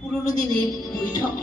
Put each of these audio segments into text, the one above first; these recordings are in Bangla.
পুরোনো দিনের বৈঠক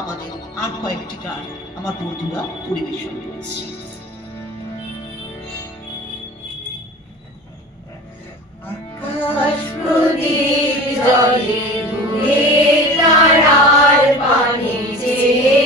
আমাদের আর কয়েকটি গান আমার বন্ধুরা পরিবেশন করছে। আকাশ প্রদীপ জ্বলে দূরে তারার পানে চেয়ে,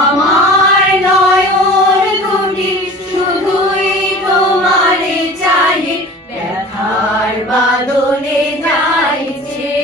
আমার নয়ন দুটি শুধুই তোমারে চাহে, ব্যথার বাদলে যাইছে।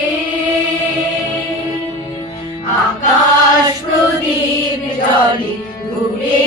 আকাশ প্রদীপ জ্বলে দূরে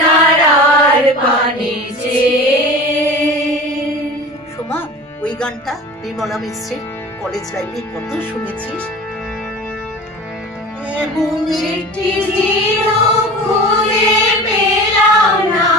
তারার পানে চেয়ে। সোমা, ওই গানটা নির্মলা মিশ্রের কলেজ লাইফে কত শুনেছিস? একটি ঝিনুক খুঁজে পেলাম না,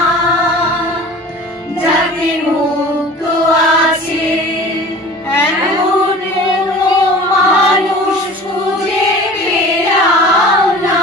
যাতে মুক্ত আছে এমন কোনো মানুষ খুঁজে পেলাম না,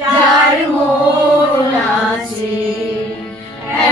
যার মন আছে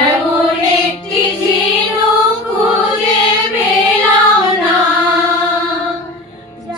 এমন একটি ঝিনুক খুঁজে পেলাম না,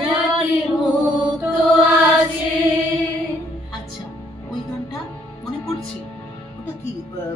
যাতে মুক্ত আছে। আচ্ছা, ওই গানটা মনে পড়ছে, ওটা কি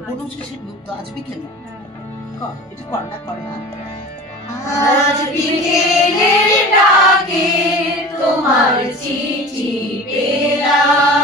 বনশেষের মুক্ত আজ বিকেলে? এটা কর্ণা করে না? আজ বিকেলের ডাকে তোমার চিঠি পেলাম,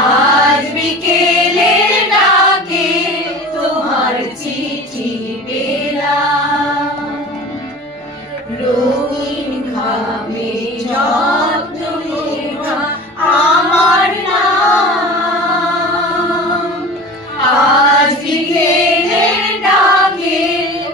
আজ বিকেলের ডাকে তোমার চিঠি পেলাম, রঙিন খামে যত্ন লেখা আমার নাম, আজ বিকেলের ডাকে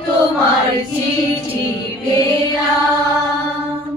তোমার চিঠি পেলাম।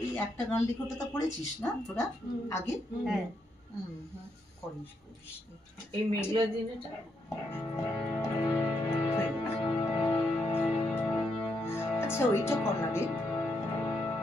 ওই একটা গান লেখকটা তো পড়েছিস না তোরা আগে? হ্যাঁ, করিস। এই মেঘলা দিনেটা আচ্ছা, ওইটা কর না রে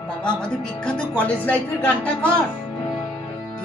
বাবা, আমাদের বিখ্যাত কলেজ লাইফের গানটা কর।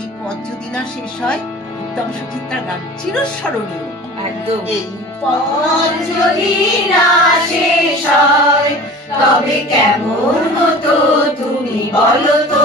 এই পথ যদি না শেষ হয়, উত্তম সুচিত্রার গান চিরস্মরণীয় একদম। এই পথ যদি না শেষ হয় তবে কেমন হতো তুমি বলো তো,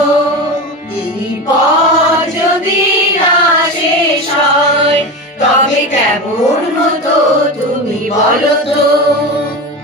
এই পথ যদি না শেষ হয় তবে কেমন হতো তুমি বলো তো,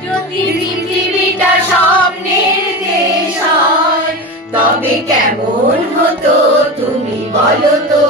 যদি পৃথিবীটা স্বপ্নের দেশ হয় তবে কেমন হতো তুমি বলো তো,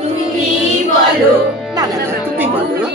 তুমি বলো। না না না, তুমি বলো।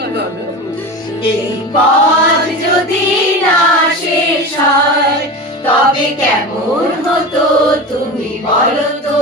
এই পথ যদি না শেষ হয় তবে কেমন হতো তুমি বলো তো।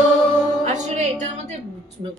আসলে এটা আমাদের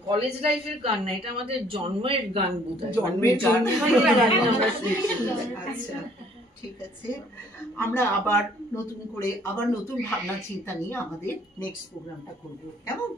কলেজ লাইফের গান না, এটা আমাদের জন্মের গান বোধহয়। জন্মের গান। আমরা শুনছি। আচ্ছা, ঠিক আছে, আমরা আবার নতুন করে নতুন ভাবনা চিন্তা নিয়ে আমাদের নেক্সট প্রোগ্রামটা করবো, কেমন?